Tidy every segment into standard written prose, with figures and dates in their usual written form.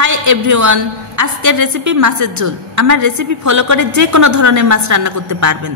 Hi everyone, আজকের recipe মাছের ঝোল। আমার রেসিপি ফলো করে যে কোনো ধরনের মাছ রান্না করতে পারবেন।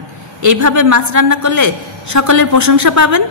এইভাবে মাছ রান্না করলে সকলের প্রশংসা পাবেন,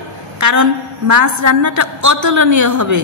কারণ মাছ রান্নাটা অতুলনীয় হবে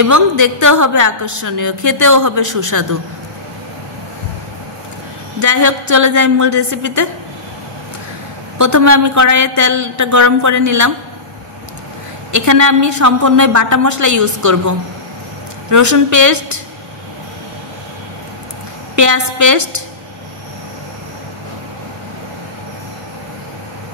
এবং দেখতেও হবে আকর্ষণীয়, খেতেও হবে সুস্বাদু। যাই হোক, চলে যাই মূল রেসিপিতে। প্রথমে আমি কড়াইয়ে তেলটা গরম করে নিলাম। এখানে আমি সম্পূর্ণ বাটা মশলা ইউজ করব। রসুন পেস্ট, পেঁয়াজ পেস্ট,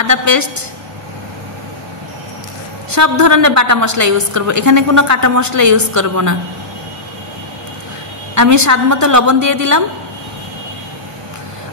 আদা পেস্ট, সব ধরনের বাটা মশলা ইউজ করব। এখানে কোনো কাটা মশলা ইউজ করব না। আমি স্বাদ মতো লবণ দিয়ে দিলাম,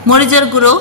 মরিচের গুঁড়ো,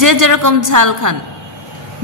যে যেরকম ঝাল খান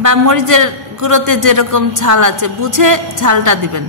বা মরিচের গুঁড়োতে যেরকম ঝাল আছে বুঝে ঝালটা দিবেন।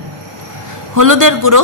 হলুদের গুঁড়ো,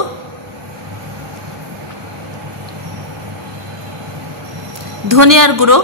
ধনিয়ার গুঁড়ো,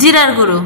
জিরার গুঁড়ো।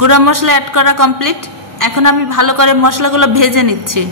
গুঁড়া মশলা অ্যাড করা কমপ্লিট। এখন আমি ভালো করে মশলাগুলো ভেজে নিচ্ছি।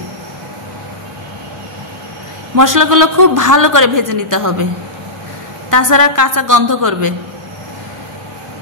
মশলাগুলো খুব ভালো করে ভেজে নিতে হবে, তাছাড়া কাঁচা গন্ধ করবে।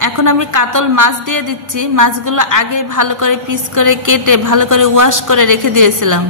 এখন আমি কাতল মাছ দিয়ে দিচ্ছি। মাছগুলো আগে ভালো করে পিস করে কেটে ভালো করে ওয়াশ করে রেখে দিয়েছিলাম।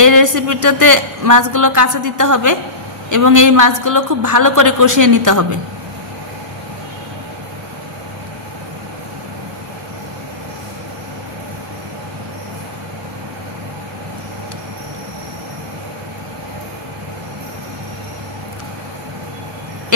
এই রেসিপিটাতে মাছগুলো কাঁচা দিতে হবে এবং এই মাছগুলো খুব ভালো করে কষিয়ে নিতে হবে।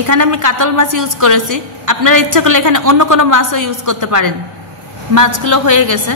এখানে আমি কাতল মাছ ইউজ করেছি, আপনারা ইচ্ছা করলে এখানে অন্য কোনো মাছও ইউজ করতে পারেন। মাছগুলো হয়ে গেছে,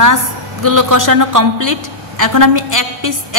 মাছগুলো কষানো কমপ্লিট। এখন আমি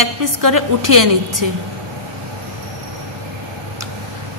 এক পিস করে উঠিয়ে নিচ্ছি।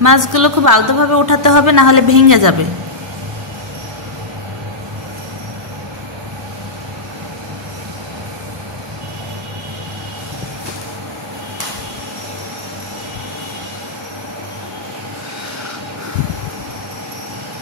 মাছগুলো খুব আলতোভাবে উঠাতে হবে, না হলে ভেঙে যাবে।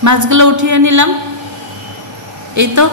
মাছগুলো উঠিয়ে নিলাম। এই তো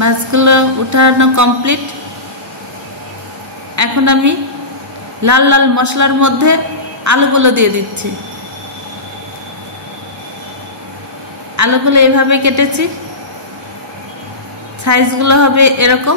মাছগুলো উঠানো কমপ্লিট। এখন আমি লাল লাল মশলার মধ্যে আলুগুলো দিয়ে দিচ্ছি। আলুগুলো এইভাবে কেটেছি। সাইজগুলো হবে এরকম,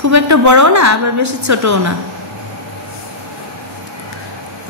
খুব একটা বড়ও না আবার বেশি ছোটও না।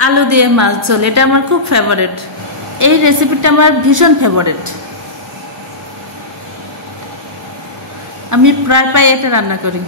আলু দিয়ে মাছ ঝোল, এটা আমার খুব ফেভারিট। এই রেসিপিটা আমার ভীষণ ফেভারিট। আমি প্রায় এটা রান্না করি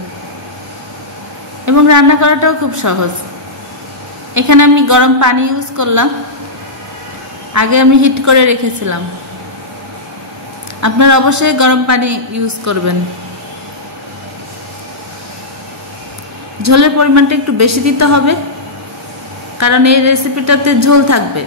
এবং রান্না করাটাও খুব সহজ। এখানে আমি গরম পানি ইউজ করলাম, আগে আমি হিট করে রেখেছিলাম। আপনারা অবশ্যই গরম পানি ইউজ করবেন। ঝোলের পরিমাণটা একটু বেশি দিতে হবে, কারণ এই রেসিপিটাতে ঝোল থাকবে।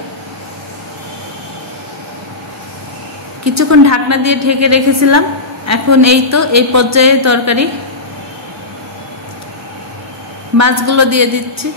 কিছুক্ষণ ঢাকনা দিয়ে ঢেকে রেখেছিলাম। এখন এই তো এই পর্যায়ে তরকারি মাছগুলো দিয়ে দিচ্ছি।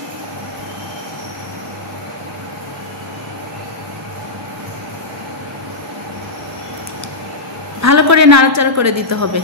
ভালো করে নাড়াচাড়া করে দিতে হবে।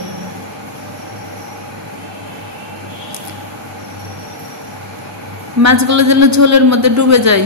মাছগুলো যেন ঝোলের মধ্যে ডুবে যায়।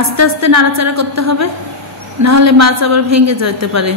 আস্তে আস্তে নাড়াচাড়া করতে হবে, না হলে মাছ আবার ভেঙে যেতে পারে।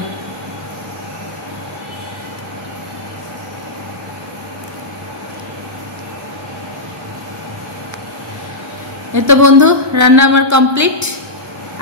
এই তো বন্ধু, রান্না আমার কমপ্লিট।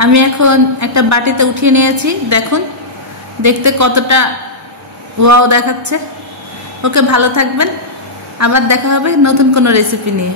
আমি এখন একটা বাটিতে উঠিয়ে নিয়েছি। দেখুন দেখতে কতটা ওয়াও দেখাচ্ছে। ওকে, ভালো থাকবেন। আবার দেখা হবে নতুন কোনো রেসিপি নিয়ে।